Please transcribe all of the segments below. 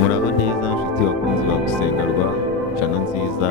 Muraba neza nshuti bakunzi ba Gusengerwa, channel nziza,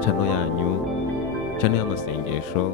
channel yanyu, channel y'amasengesho.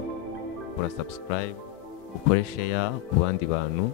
Kora subscribe, ukore share ku bandi bantu,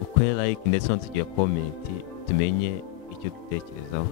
ukore like ndetse untugiye comment tumenye icyo dutekerezaho.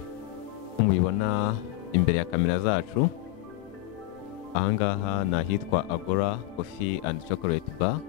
Mubibona imbere ya kamera zacu, ahangaha nahitwa Agora Coffee and Chocolate Bar.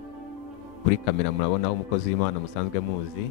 Kuri kamera murabonaho umukozi w'Imana musanzwe muzi,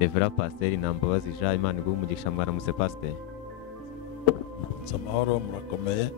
Revera Pasteur Nambabazi Jean. Imana iguhe umugisha. Mwaramutse Pasteur. Samahoro, murakomeye?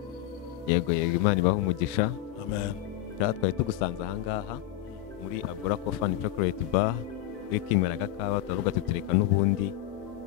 Yego Imana ibahe umugisha. Amen. Twari tugusanze ahangaha muri Agora Coffee and Chocolate Bar, kuri kinywera gakawa, turavuga tutureka n'ubundi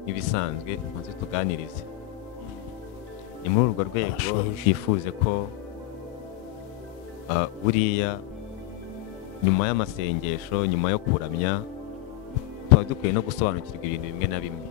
n'ibisanzwe maze tuganirize. Ni muri urwo rwego twifuze ko buriya nyuma y'amasengesho, nyuma yo kuramya, tuba dukwiye no gusobanukirwa ibintu bimwe na bimwe.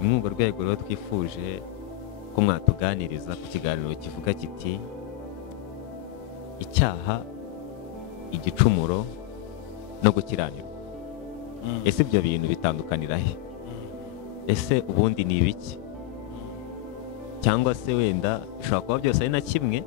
Ni muri urwo rwego rero twifuje ko mwatuganiriza ku kiganiro kivuga kiti icyaha, igicumuro no gukiranirwa. Ese ibyo bintu bitandukanira he? Ese ubundi ni ibiki? Cyangwa se wenda bishobora kuba byose ari na kimwe?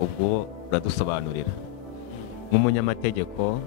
Ubwo uradusobanurira nk'umunyamategeko,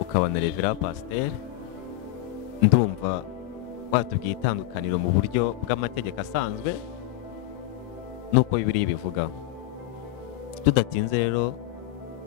ukaba na Revera Pasteur. Ndumva watubwiye itandukaniro mu buryo bw'amategeko asanzwe nuko Bibiliya ibivugaho. Tudatinze rero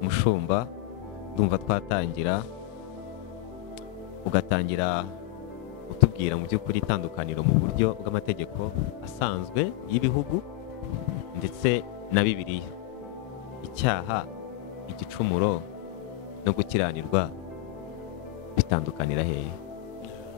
mushumba, ndumva twatangira ugatangira utubwira mu by'ukuri itandukaniro mu buryo bw'amategeko asanzwe y'ibihugu ndetse na Bibiliya. Icyaha, igicumuro no gukiranirwa bitandukanira hehe?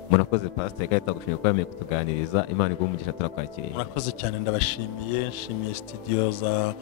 Murakoze Pasteur, kandi twagushimiye ko yemeye kutuganiriza. Imana iguhe umugisha, turakwakiriye. Murakoze cyane, ndabashimiye. Nshimiye studio za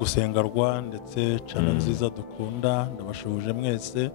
Gusengerwa ndetse channel nziza dukunda. Ndabashubuje mwese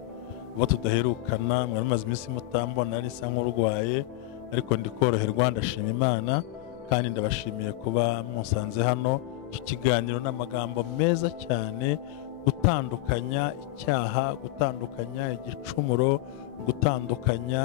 abo tudaherukana, mwari maze iminsi mutambona, nisa nk'urwaye ariko ndikoroherwa. Ndashima Imana kandi ndabashimiye kuba musanze hano. Iki kiganiro n'amagambo meza cyane, gutandukanya icyaha, gutandukanya igicumuro, gutandukanya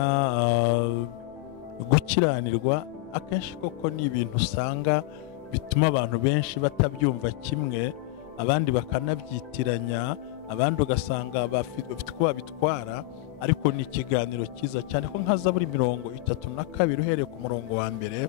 gukiranirwa. Akenshi koko ni ibintu usanga bituma abantu benshi batabyumva kimwe, abandi bakanabyitiranya, abandi ugasanga bafite uko babitwara. Ariko ni ikiganiro cyiza cyane ko nka Zaburi 32 uhereye ku murongo wa mbere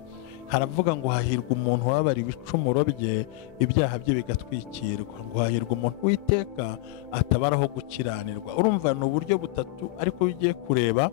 haravuga ngo hahirwa umuntu wabara ibicumuro bye, ibyaha bye bigatwikirwa. Ngo hahirwa umuntu witeka atabaraho gukiranirwa. Urumva ni uburyo butatu, ariko ugiye kureba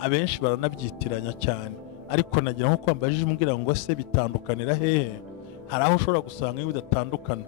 abenshi baranabyitiranya cyane. Ariko nagira nko kwambajije umbwira ngo se bitandukanira hehe? Hari aho ushobora gusanga bidatandukana.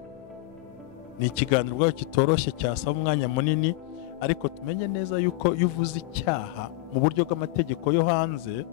Ni ikiganiro rwose kitoroshye, cyasaba umwanya munini, ariko tumenye neza yuko iyo uvuze icyaha mu buryo bw'amategeko yo hanze,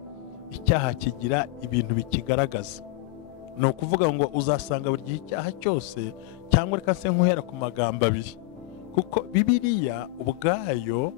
icyaha kigira ibintu bikigaragaza. Ni ukuvuga ngo uzasanga buri gihe icyaha cyose, cyangwa reka se nkuhera ku magambo abiri, kuko Bibiliya ubwayo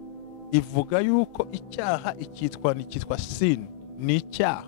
ivuga yuko icyaha ikitwa sin, ni icyaha,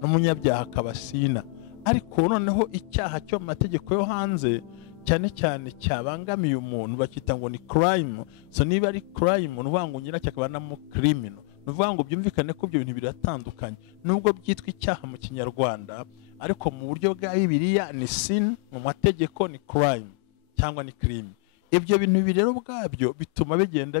n'umunyabyaha akaba sina. Ariko noneho icyaha cyo mu mategeko yo hanze cyane cyane cyabangamiye umuntu bakita ngo ni crime. So niba ari crime, nuvuga ngo nyiracyo akaba na mu criminal, nuvuga ngo byumvikane ko ibyo bintu biratandukanye. Nubwo byitwa icyaha mu Kinyarwanda, ariko mu buryo bwa Bibiliya ni sin, mu mategeko ni crime. cyangwa ni crime. Ibyo bintu bibiri rero ubwabyo bituma bigenda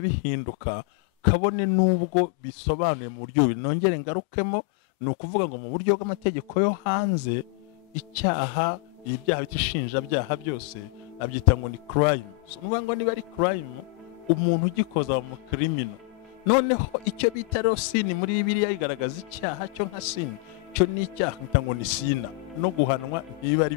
bihinduka, kabone n'ubwo bisobanuye mu buryo bubiri. Nongere ngarukemo, ni ukuvuga ngo mu buryo bw'amategeko yo hanze, icyaha, ibyaha bitishinjabyaha byose abyita ngo ni crime. Nuvuga ngo niba ari crime, umuntu ugikoza mu criminal. Noneho icyo bita rero sin muri Bibiliya igaragaza icyaha cyo nka sin, cyo ni icyaha bita ngo ni sina, no guhanwa ntiba ari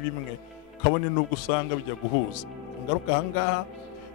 bimwe, kabone n'ubwo usanga bijya guhuza. Ngaruka ahangaha,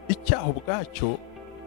icyaha ubwacyo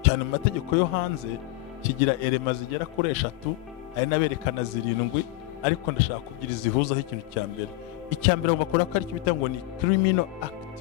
cyane mu mategeko yo hanze kigira elema zigera kuri 3, ari naberekana 7, ariko ndashaka kugira izihuzaho ikintu cya mbere. Icya mbere bakora ko ari cyo bita ngo ni criminal act,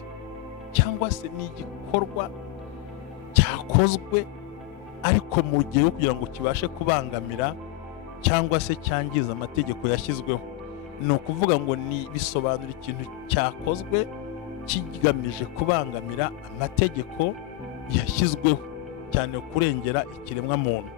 cyangwa se ni igikorwa cyakozwe ariko mu gihe kugira ngo kibashe kubangamira cyangwa se cyangiza amategeko yashyizweho. Ni ukuvuga ngo ni bisobanura ikintu cyakozwe kigamije kubangamira amategeko yashyizweho, cyane kurengera ikiremwa muntu.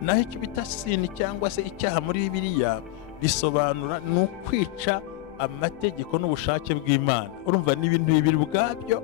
Naho icyo bita sin cyangwa se icyaha muri Bibiliya bisobanura ni ukwica amategeko n'ubushake bw'Imana. Urumva ni ibintu bibiri ubwabyo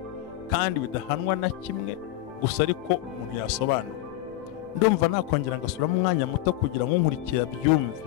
kandi bidahanwa na kimwe, gusa ariko umuntu yasobanura. Ndumva nakongera ngasubiramo umwanya muto kugira ngo nkurikiye byumve.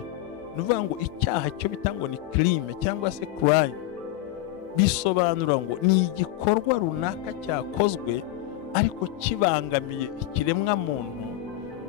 Nuvuga ngo icyaha cyo bita ngo ni crime cyangwa se crime bisobanura ngo ni igikorwa runaka cyakozwe ariko kibangamiye ikiremwa muntu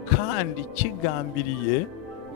kandi kigambiriye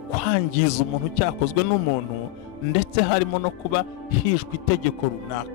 kwangiza umuntu, cyakozwe n'umuntu, ndetse harimo no kuba hishwe itegeko runaka,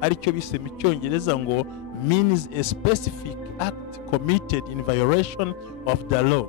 aricyo bise mu Cyongereza ngo means a specific act committed in violation of the law.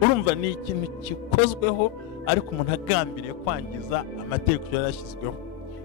Urumva ni ikintu kikozweho ariko umuntu agambiriye kwangiza amategeko yarashyizweho.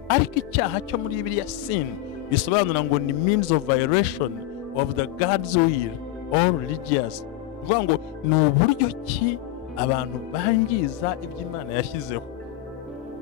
Ariko icyaha cyo muri Bibiliya sin bisobanura ngo ni means of violation of the God's will or religious. Uvuga ngo ni uburyo ki abantu bangiza iby'Imana yashyizeho,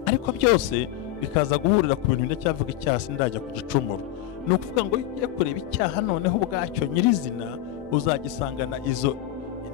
ariko byose bikaza guhurira ku bintu ndacyavuga icyaha sindajya ku gicumuro. Ni ukuvuga ngo iyo ugiye kureba icyaha noneho ubwacyo nyirizina uzagisangana izo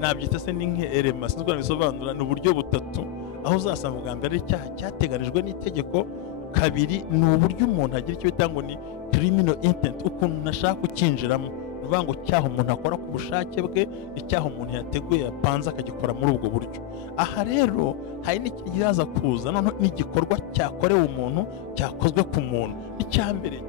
nabyita se ni nk'elema, sinzi uko bisobanura, ni uburyo butatu, aho uzasanga ubwa mbere ari icyaha cyateganijwe n'itegeko, kabiri ni uburyo umuntu agira icyo bita ngo ni criminal intent, ukuntu ntashaka kukinjiramo. Uvuga ngo icyaha umuntu akora ku bushake bwe, icyaha umuntu yateguye yapanze akagikora muri ubwo buryo. Aha rero hari n'ikizaza kuza noneho n'igikorwa cyakorewe umuntu, cyakozwe ku muntu. Icya mbere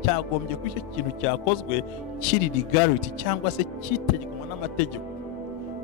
cyagombye ko icyo kintu cyakozwe kiri legality cyangwa se kitegekwa n'amategeko.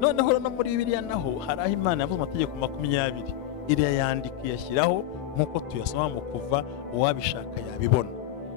Noneho no muri Bibiliya naho hari aho Imana yavuze amategeko 20 iriya yandika iyashyiraho nk'uko tuyasoma mu Kuva, uwabishaka yabibona.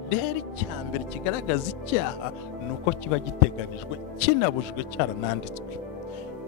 Rero icya mbere kigaragaza icyaha ni uko kiba giteganijwe, kinabujijwe, cyarananditswe.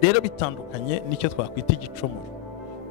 Rero bitandukanye n'icyo twakwita igicumuro.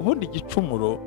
Ubundi igicumuro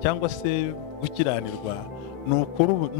cyangwa se gukiranirwa ni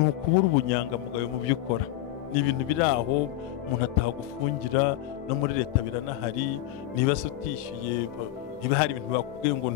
ukubura ubunyangamugayo mu byo ukora. Ni ibintu biri aho umuntu atagufungira, no muri leta biranahari. Niba se utishyuye, niba hari ibintu bakubwiye ngo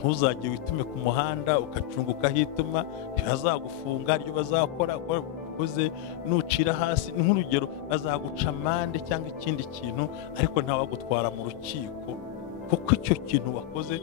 ntuzajye witume ku muhanda ukacunga ukahituma, ntibazagufunga, aryo bazakora ukoze nucira hasi nk'urugero bazaguca amande cyangwa ikindi kintu, ariko ntawagutwara mu rukiko kuko icyo kintu wakoze.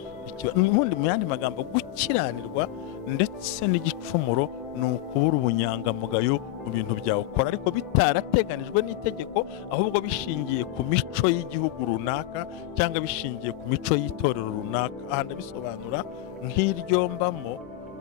N'ubundi mu yandi magambo gukiranirwa ndetse n'igicumuro ni ukubura ubunyangamugayo mu bintu byawe ukora, ariko bitarateganijwe n'itegeko, ahubwo bishingiye ku mico y'igihugu runaka cyangwa bishingiye ku mico y'itorero runaka. Aha ndabisobanura nk'iryo mbamo,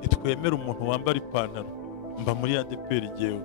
ntitwemera umuntu wambara ipantaro. Mba muri ADPR jyewe,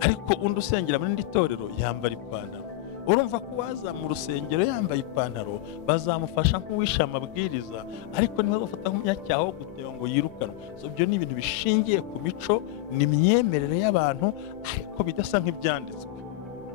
ariko undi usengera muri indi torero yambara ipantaro. Urumva ko waza mu rusengero yambaye ipantaro bazamufasha nk'uwisha amabwiriza, ariko niba bafata nk'umunyacyaha wo guteba ngo yirukanwe. Ibyo ni ibintu bishingiye ku mico n'imyemerere y'abantu, ariko bidasa nk'ibyanditswe.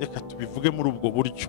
Reka tubivuge muri ubwo buryo.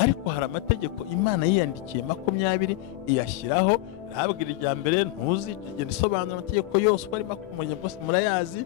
Ariko hari amategeko Imana yiyandikiye 20 iyashyiraho. Arabwira irya mbere ntuzigende isobanura amategeko yose uko ari 20 bose murayazi,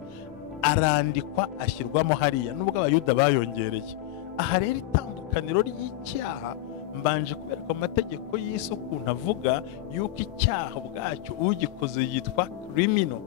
arandikwa ashyirwamo hariya, nubwo abayuda bayongereye. Aha rero itandukaniro ry'icyaha mbanje kubereka amategeko y'isi ukuntu avuga yuko icyaha ubwacyo ugikoze yitwa criminal.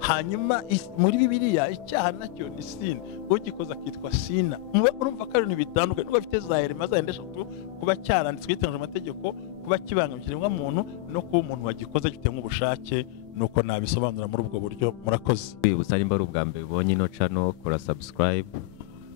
Hanyuma muri Bibiliya icyaha nacyo ni sin, ugikoze akitwa sina. Urumva ko ari ibintu bitandukanye, nubwo bifite za elema zindi eshatu, kuba cyaranditswe gitangije amategeko, kuba kibangamira ikiremwa muntu, no kuba umuntu wagikoze gifite nk'ubushake. Nuko nabisobanura muri ubwo buryo. Murakoze. Wibutsa nimba ari ubwa mbere ubonye ino channel, kora subscribe,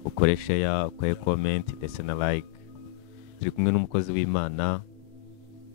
ukore share, ukore comment ndetse na like. Turi kumwe n'umukozi w'Imana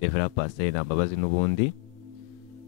Reverend Pastor Nambabazi n'ubundi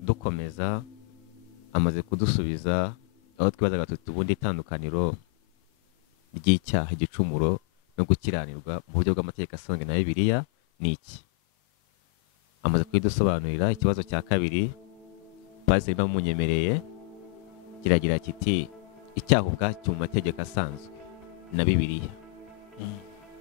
dukomeza, amaze kudusubiza aho twibazaga tuti ubundi itandukaniro ry'icyaha, igicumuro no gukiranirwa mu buryo bw'amategeko asanzwe na Bibiliya ni iki. Amaze kubidusobanurira. Ikibazo cya kabiri Pastor bamunyemereye kiragira kiti icyaha ubwacyo mu mategeko asanzwe na Bibiliya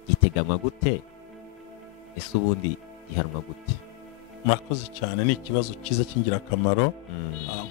giteganywa gute, ese ubundi gihanwa gute? Murakoze cyane, ni ikibazo cyiza cy'ingirakamaro.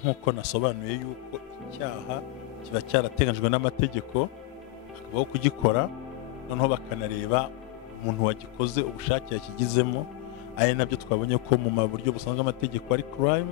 Nk'uko nasobanuye yuko icyaha kiba cyarateganyijwe n'amategeko, hakabaho kugikora, noneho bakanareba umuntu wagikoze ubushake yakigizemo. Aya nabyo twabonye ko mu buryo busanzwe amategeko ari crime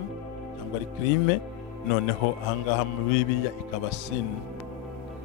cyangwa ari crime, noneho ahangaha muri Bibiliya ikaba sin.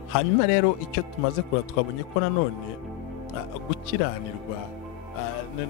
Hanyuma rero icyo tumaze kureba twabonye ko nanone gukiranirwa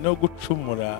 no gucumura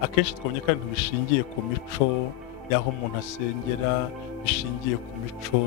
akenshi twabonye ko ibintu bishingiye ku mico y'aho umuntu asengera, bishingiye ku mico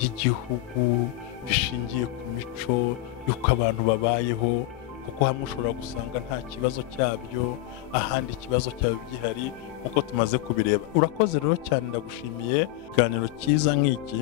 y'igihugu, bishingiye ku mico y'uko abantu babayeho, kuko hamwe ushobora gusanga nta kibazo cyabyo, ahandi ikibazo cyabyo gihari, nk'uko tumaze kubireba. Urakoze rero cyane, ndagushimiye ikiganiro cyiza nk'iki,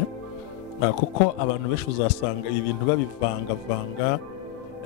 kuko abantu benshi uzasanga ibintu babivangavanga,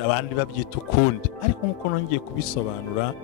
abandi babyita ukundi, ariko nk'uko nongeye kubisobanura,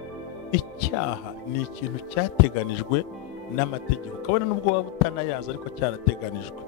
icyaha ni ikintu cyateganijwe n'amategeko, ukabona nubwo waba utanayazi ariko cyarateganijwe.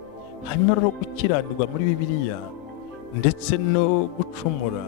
Hanyuma rero gukiranirwa muri Bibiliya ndetse no gucumura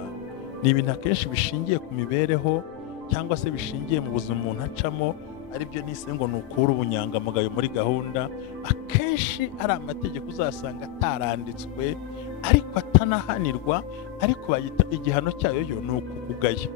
ni ibintu akenshi bishingiye ku mibereho cyangwa se bishingiye mu buzima umuntu acamo, aribyo nise ngo ni ukura ubunyangamugayo muri gahunda. Akenshi ari amategeko uzasanga ataranditswe ariko atanahanirwa, ariko bayita igihano cyayo yo ni ukugaya.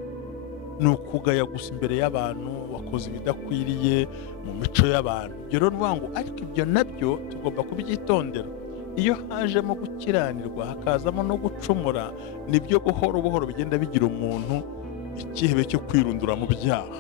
Ni ukugaya gusa imbere y'abantu, wakoze ibidakwiriye mu mico y'abantu. Ibyo rero nuvuga ngo ariko ibyo nabyo tugomba kubyitondera. Iyo hajemo gukiranirwa hakazamo no gucumura, nibyo buhoro buhoro bigenda bigira umuntu ikihebe cyo kwirundura mu byaha,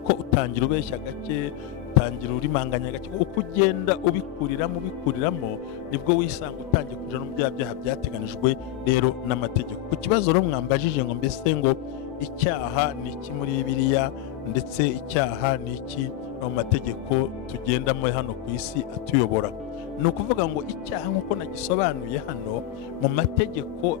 kuko utangira ubeshya gake, utangira urimanganya gake, uko ugenda ubikuriramo nibwo wisanga utangiye kuja no mu byaha byateganijwe rero n'amategeko. Ku kibazo rero mwambajije ngo mbese ngo icyaha ni iki muri Bibiliya ndetse icyaha ni iki mu mategeko tugendamo hano ku isi atuyobora, ni ukuvuga ngo icyaha nk'uko nagisobanuye hano mu mategeko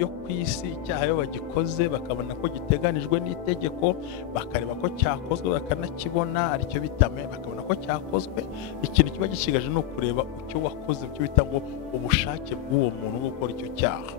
yo ku isi, icyaha iyo bagikoze bakabona ko giteganijwe n'itegeko, bakareba ko cyakozwe bakanakibona, aricyo bitame bakabona ko cyakozwe, ikintu kiba gishigaje ni ukureba icyo wakoze, icyo bita ngo ubushake bw'uwo muntu bwo gukora icyo cyaha.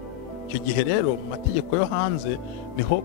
Icyo gihe rero mu mategeko yo hanze niho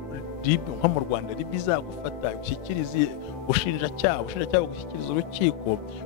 nko mu Rwanda RIB izagufata ushyikirize ubushinjacyaha bugushyikiriza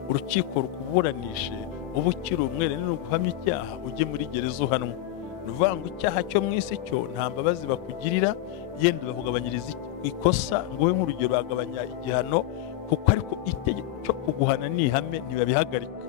urukiko rukuburanishe, uba ukiri umwere n'uguhamya icyaha ujye muri gereza uhanwa. Ni ukuvuga ngo icyaha cyo mu isi cyo nta mbabazi bakugirira, yenda bakugabanyiriza ikosa, ngo we nk'urugero bagabanya igihano, kuko ariko itegeko cyo kuguhana ni ihame, ntibabihagarika.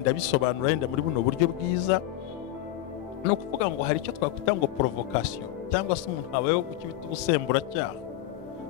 Ndabisobanura yenda muri buno buryo bwiza. No kuvuga ngo hari icyo twakwita ngo provocation, cyangwa se umuntu habayeho gukibita ubusemburacyaha.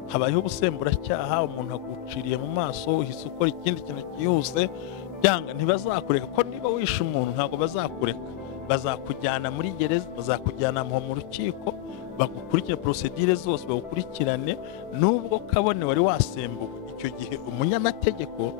Habayeho ubusemburacyaha, umuntu aguciriye mu maso, uhise ukora ikindi kintu cyihuse, byanga ntibazakureka, ko niba wishe umuntu ntabwo bazakureka, bazakujyana muri gereza, bazakujyana mu rukiko, bagukurikire procedure zose, bagukurikirane, nubwo kabone wari wasembuwe. Icyo gihe umunyamategeko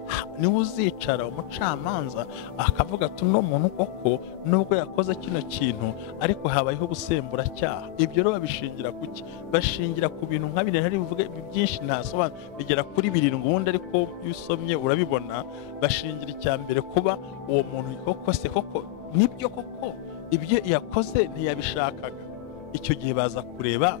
niwe uzicara, umucamanza akavuga ati uno muntu koko nubwo yakoze kino kintu ariko habayeho ubusemburacyaha. Ibyo rero babishingira kuki? Bashingira ku bintu nka bine, hari bivuga byinshi ntasobanura, bigera kuri 7 ubundi, ariko iyo usomye urabibona. Bashingira icya mbere kuba uwo muntu koko nibyo koko ibyo yakoze ntiyabishakaga. Icyo gihe baza kureba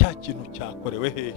cya kintu cyakorewe hehe.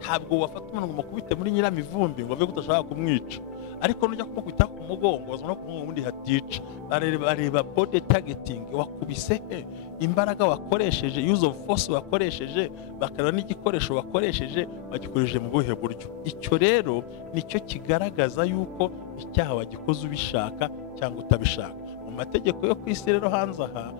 Ntabwo wafata umuntu ngo mukubite muri Nyiramivumbi ngo ave kudashaka kumwica, ariko nujya kumukubita ku mugongo bazana ko ubundi hatica. Bareba body targeting, wakubise he, imbaraga wakoresheje, use of force wakoresheje, bakareba n'igikoresho wakoresheje, bagikoresheje mu buhe buryo. Icyo rero nicyo kigaragaza yuko icyaha wagikoze ubishaka cyangwa utabishaka. Mu mategeko yo ku isi rero hanze aha,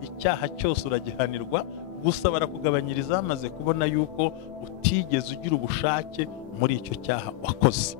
icyaha cyose uragihanirwa, gusa barakugabanyiriza bamaze kubona yuko utigeze ugira ubushake muri icyo cyaha wakoze.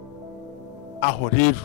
Aho rero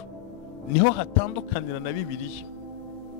niho hatandukanira na Bibiliya.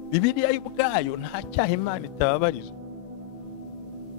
Bibiliya ubwayo nta cyaha Imana itababarira.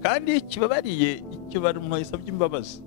kandi iyo kibabariye ikibara umuntu yasabye imbabazi.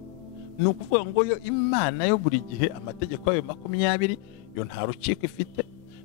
Ni ukuvuga ngo yo Imana yo buri gihe amategeko yayo 20 yo nta rukiko ifite,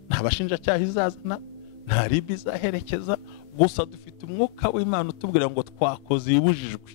nta bashinjacyaha izazana, nta ribi izaherekeza, gusa dufite umwuka w'Imana utubwira ngo twakoze ibibujijwe.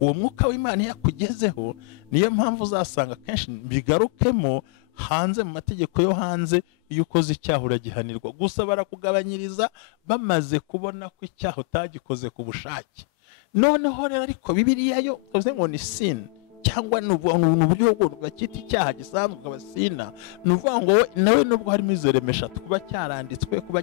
Uwo mwuka w'Imana yakugezeho, niyo mpamvu uzasanga kenshi bigarukemo hanze mu mategeko yo hanze, iyo ukoze icyaha uragihanirwa, gusa barakugabanyiriza bamaze kubona ko icyaha utagikoze ku bushake. Noneho rero ariko Bibiliya yo tuvuze ngo ni sin, cyangwa n'uburyo bwo bakita icyaha gisanzwe kabasina, nuvuga ngo nawe nubwo harimo izeremesha kuba cyaranditswe, kuba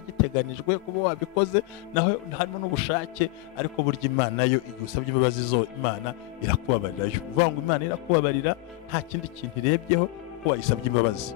giteganijwe, kuba wabikoze, naho harimo n'ubushake, ariko burya Imana yo igusabye imbabazi zo Imana irakubabarira. Uvuga ngo Imana irakubabarira nta kindi kintu irebyeho ko wayisabye imbabazi.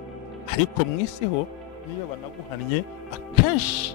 Ariko mu isi ho niyo banaguhannye akenshi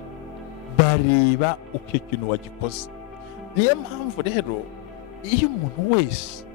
bareba uko ikintu wagikoze. Niyo mpamvu rero iyo umuntu wese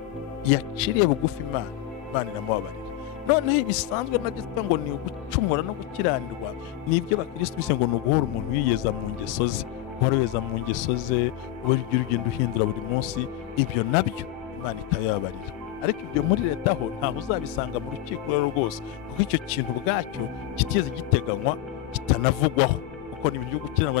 yaciriye bugufi Imana iramubabarira. Noneho ibisanzwe nabyo ngo ni ugucumura no gukiranirwa, nibyo bakristo bise ngo ni uguhora umuntu yiyeza mu ngeso ze, guhora yiyeza mu ngeso ze, urugendo uhindura buri munsi, ibyo nabyo Imana ikayabarira. Ariko ibyo muri leta ho ntaho uzabisanga mu rukiko rwose, kuko icyo kintu ubwacyo kitigeze giteganywa, kitanavugwaho, kuko ni ibyo gukiranirwa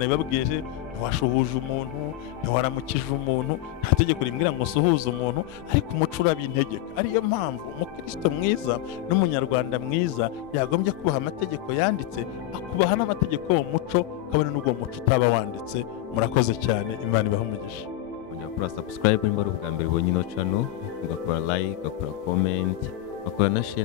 nabibabwiye. Ntiwashuhuje umuntu, ntiwaramukije umuntu, nta tegeko rimbwira ngo usuhuze umuntu, ariko umuco urabintegeka. Ariyo mpamvu umukristo mwiza n'umunyarwanda mwiza yagombye kubaha amategeko yanditse, akubaha n'amategeko mu muco, kabone n'ubwo muco utaba wanditse. Murakoze cyane, Imana ibahe umugisha. Ugakora subscribe nimba ari ubwa mbere ubonye ino channel, ugakora like, ugakora comment, ugakora na share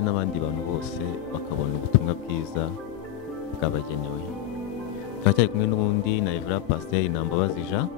n'abandi bantu bose bakabona ubutumwa bwiza bwabagenewe. Turacyari kumwe n'ubundi na Evra Pasteur Nambabazi Jean,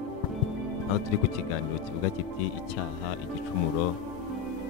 aho turi ku kiganiro kivuga kiti icyaha, igicumuro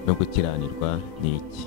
no gukiranirwa ni iki.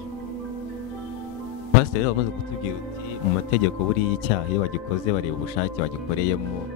Pasteur rero wamaze kutubwira uti mu mategeko buri icyaha iyo wagikoze bareba ubushake wagikoreyemo,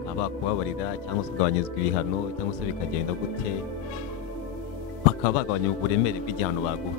bakaba bakubabarira cyangwa se ugabanyizwa ibihano, cyangwa se bikagenda gute, bakaba bagabanya uburemere bw'igihano baguha.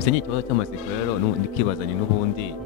Bisa n'ikibazo cy'amatsiko rero nikibazanye n'ubundi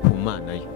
ku Mana yo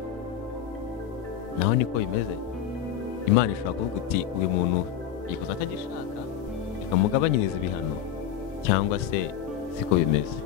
naho niko bimeze. Imana ishobora kuvuga uti uyu muntu yikoze atagishaka ikamugabanyiriza ibihano, cyangwa se siko bimeze?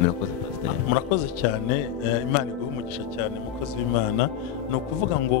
Murakoze Pasteur. Murakoze cyane, Imana iguhe umugisha cyane mukozi w'Imana. Ni ukuvuga ngo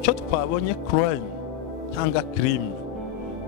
cyo twabonye crime cyangwa crime,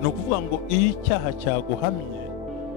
ni ukuvuga ngo iyo icyaha cyaguhamye,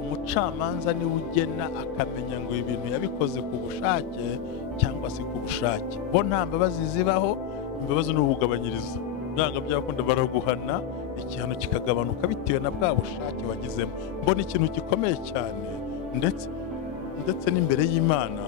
umucamanza niwe ugena akamenya ngo ibintu yabikoze ku bushake cyangwa se ku bushake. Bo nta mbabazi zibaho, imbabazi ni ubugabanyiriza. Byanga byakunda baraguhana, igihano kikagabanuka bitewe na bwa bushake wagizemo. Mbona ikintu gikomeye cyane, ndetse n'imbere y'Imana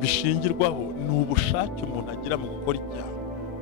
bishingirwaho ni ubushake umuntu agira mu gukora icyaha.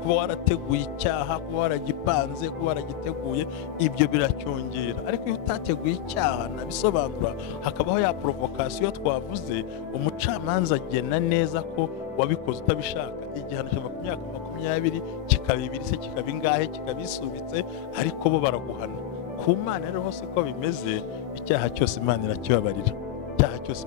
Kuba warateguye icyaha, kuba waragipanze, kuba waragiteguye, ibyo biracyongera. Ariko iyo utateguye icyaha, nabisobanura, hakabaho ya provocation twavuze, umucamanza agena neza ko wabikoze utabishaka. Igihano cyo 20 kikaba 2 se kikaba ingahe, kikaba isubitse, ariko bo baraguhana. Ku Mana rero hose ko bimeze, icyaha cyose Imana irakibabarira. Icyaha cyose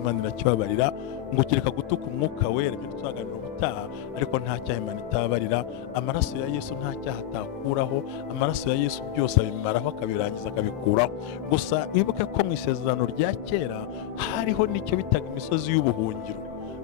Imana irakibabarira, ngo kireka gutuka umwuka wera, ibyo tuzaganira ubutaha, ariko nta cyaha Imana itabarira. Amaraso ya Yesu nta cyaha atakuraho, amaraso ya Yesu byose abimaraho, akabirangiza akabikuraho. Gusa wibuke ko mu isezerano rya kera hariho n'icyo bitaga imisozi y'ubuhungiro,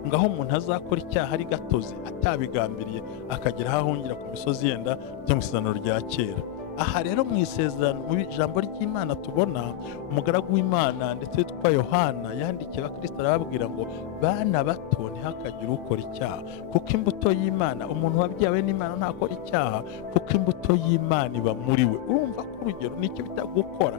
ngaho umuntu azakora icyaha ari gatozi atabigambiriye, akagera aho ahungira ku misozi yenda byo mu isezerano rya kera. Aha rero mu isezerano, mu ijambo ry'Imana tubona umugaragu w'Imana ndetse witwa Yohana yandikiye abakristo arababwira ngo bana bato ntihakagire ukora icyaha, kuko imbuto y'Imana, umuntu wabyawe n'Imana ntakora icyaha, kuko imbuto y'Imana iba muri we. Urumva ko urugero nicyo bita gukora,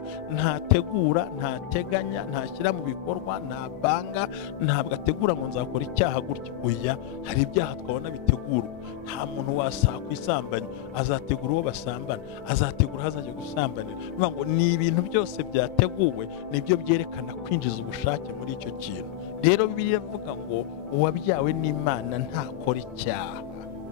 ntategura, ntateganya, ntashyira mu bikorwa, ntabanga, ntabwo ategura ngo nzakora icyaha gutya. Oya, hari ibyaha twabona bitegurwa. Nta muntu wasakwisambanya azategura uwo basambana, azategura hazajya gusambanira. Bivuga ngo ni ibintu byose byateguwe, nibyo byerekana kwinjiza ubushake muri icyo kintu. Rero Bibiliya ivuga ngo uwabyawe n'Imana ntakora icyaha.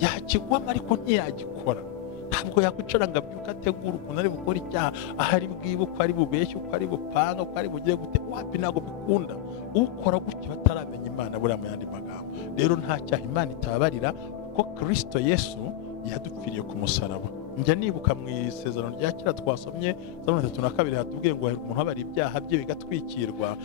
Yakigwamo ariko ntiyagikora. Ntabwo yakwicara ngo abyuka ategura ukuntu ari bukora icyaha, ahari bwibuka, ari bubeshye, uko ari bupanga, uko ari bugiye gute, wapi ntabwo bikunda. Ukora gutyo bataramenya Imana buriya mu yandi magambo. Rero nta cyaha Imana itabarira, kuko kuko Kristo Yesu yadupfiriye ku musaraba. Njya nibuka mu isezerano rya kera twasomye Zaburi 32 hatubwiye ngo umuntu abara ibyaha bye bigatwikirwa,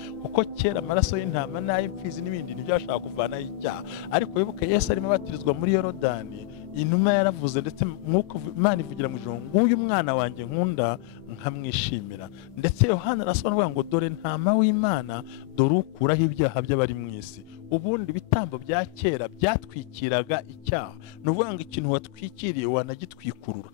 kuko kera amaraso y'intama n'ay'imfizi n'ibindi nibyo yashaka kuvanaho icyaha. Ariko wibuke Yesu arimo abatirizwa muri Yorodani, inuma yaravuze ndetse mwuka Imana ivugira mu ijuru, nguyu mwana wanjye nkunda nkamwishimira. Ndetse Yohana arasobanura ngo dore ntama w'Imana, dore ukuraho ibyaha by'abari mu isi. Ubundi ibitambo bya kera byatwikiraga icyaha, ni ukuvuga ngo ikintu watwikiriye wanagitwikurura.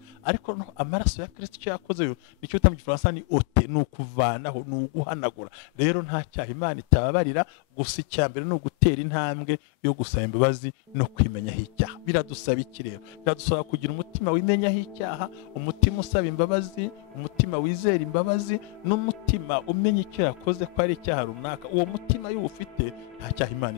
Ariko amaraso ya Kristo icyo yakoze nicyo bita mu Gifaransa ni ote, ni ukuvanaho, ni uguhanagura. Rero nta cyaha Imana itababarira, gusa icya mbere ni ugutera intambwe yo gusaba imbabazi no kwimenyaho icyaha. Biradusaba iki rero? Biradusaba kugira umutima wimenyaho icyaha, umutima usaba imbabazi, umutima wizera imbabazi, n'umutima umenya icyo yakoze ko ari icyaha runaka. Uwo mutima iyo ufite nta cyaha Imana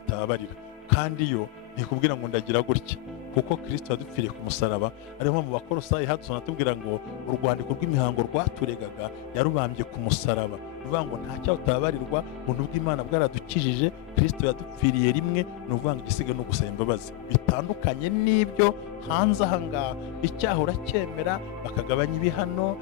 itababarira, kandi yo ntikubwira ngo ndagira gutya, kuko Kristo yadupfiriye ku musaraba. Ariho mu Bakolosayi Hudson atubwira ngo urwandiko rw'imihango rwaturegaga yarubambye ku musaraba. Nuvuga ngo nta cyaha utababarirwa, ubuntu bw'Imana bwaradukijije, Kristo yadupfiriye rimwe. Nuvuga ngo igisigaye no gusaba imbabazi. Bitandukanye n'ibyo hanze aha ngaha, icyaha uracyemera bakagabanya ibihano,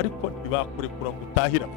ariko ntibakurekura ngo utahiramo.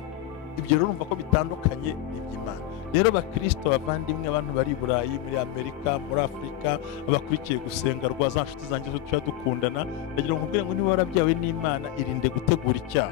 Ibyo rero urumva ko bitandukanye n'iby'Imana. Rero bakristo bavandimwe, abantu bari i Burayi, muri Amerika, muri Afurika, abakurikiye gusenga rwa za nshuti zanjye zo tuba dukundana, ndagira ngo nkubwire ngo niba warabyawe n'Imana irinde gutegura icyaha,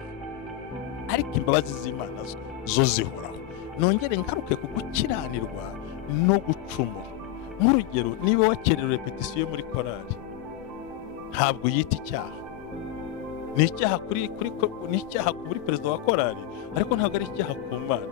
ariko imbabazi z'Imana zo zihoraho. Nongere ngaruke ku gukiranirwa no gucumura. Nk'urugero, niba wakerewe repetisiyo muri korali, ntabwo yita icyaha. Ni icyaha kuri perezida wa korali, ariko ntabwo ari icyaha ku Mana.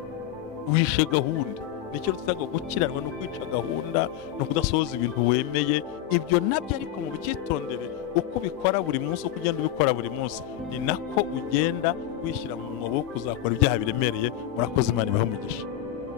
Wishe gahunda. Nicyo tutaga gukiranwa no kwica gahunda no kudasohoza ibintu wemeye. Ibyo nabyo ariko mu byitondere, uko ubikora buri munsi, uko ugenda ubikora buri munsi, ni nako ugenda wishyira mu mwobo wo kuzakora ibyaha biremereye. Murakoze, Imana ibahe umugisha.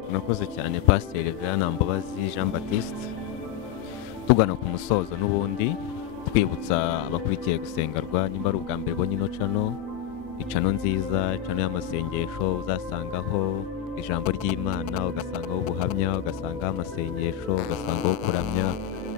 Murakoze cyane Pasiteri Reverend Nambabazi Jean Baptiste. Tugana ku musozo n'ubundi twibutsa abakurikiye gusengerwa, nimba ari ubwa mbere bonye ino icano nziza, icano y'amasengesho, uzasangaho ijambo ry'Imana, ugasangaho ubuhamya, ugasangaho amasengesho, ugasangaho kuramya,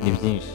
ni byinshi.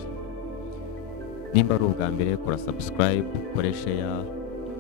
Nimba ari ubwa mbere, kora subscribe, kore share,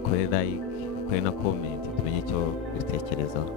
kore like, kore na comment, tumenye icyo bitekerezaho.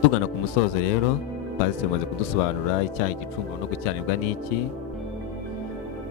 Tugana ku musozo rero, Pasiteri umaze kudusobanurira icyaha, igicumuro no gukiranirwa n'iki,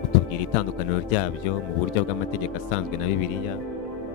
utubwira itandukaniro ryabyo mu buryo bw'amategeko asanzwe na Bibiliya,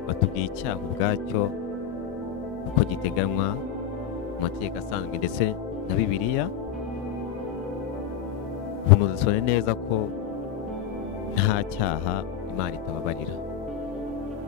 batubwiye icyaha ubwacyo uko giteganywa mu mategeko asanzwe ndetse na Bibiliya. Bunuzisone neza ko nta cyaha Imana itababarira.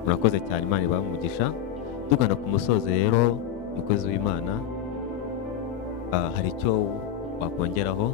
Murakoze cyane, Imana ibahe umugisha. Tugana ku musozo rero, mukozi w'Imana, hari icyo wakongeraho?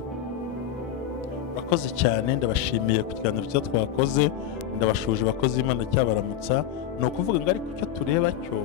Murakoze cyane, ndabashimiye ku kiganiro cyo twakoze, ndabashuje abakozi b'Imana cyabaramutsa. Ni ukuvuga ngo ariko icyo tureba cyo,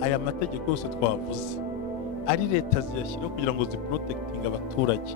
aya mategeko yose twavuze ari leta ziyashyiraho kugira ngo ziprotecting abaturage,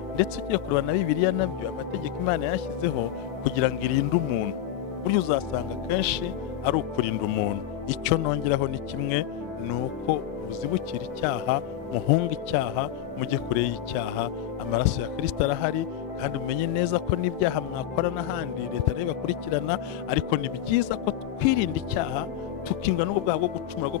ndetse ugiye kureba na Bibiliya nabyo amategeko Imana yashyizeho kugira ngo irinde umuntu. Buryo uzasanga kenshi ari ukurinda umuntu. Icyo nongeraho ni kimwe, ni uko muzibukira icyaha, muhunga icyaha, mujye kure y'icyaha. Amaraso ya Kristo arahari, kandi umenye neza ko n'ibyaha mwakora n'ahandi leta nayo bakurikirana. Ariko ni byiza ko twirinda icyaha, tukinga n'ubwo bwaha bwo gucumura, bwo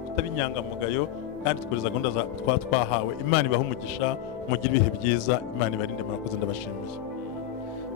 kutaba inyangamugayo, kandi twuriza gahunda twahawe. Imana ibahe umugisha, mugire ibihe byiza, Imana ibarinde. Murakoze, ndabashimiye.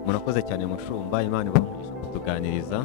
Murakoze cyane mushumba, Imana ibahe umugisha kutuganiriza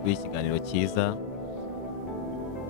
kuri iki kiganiro cyiza.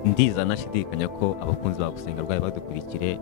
Ndiza nashidikanya ko abakunzi ba gusengerwa badukurikire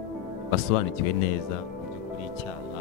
basobanukiwe neza mu by'ukuri icyaha,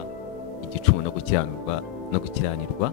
igicumuro no gukiranirwa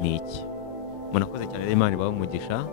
ni iki. Murakoze cyane, Imana ibahe umugisha.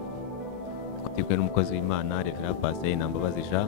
Twatibwe n'umukozi w'Imana Reverend Pasiteri Nambabazi Jean,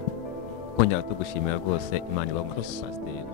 kongera tugushimira rwose. Imana ibahe umugisha Pasiteri.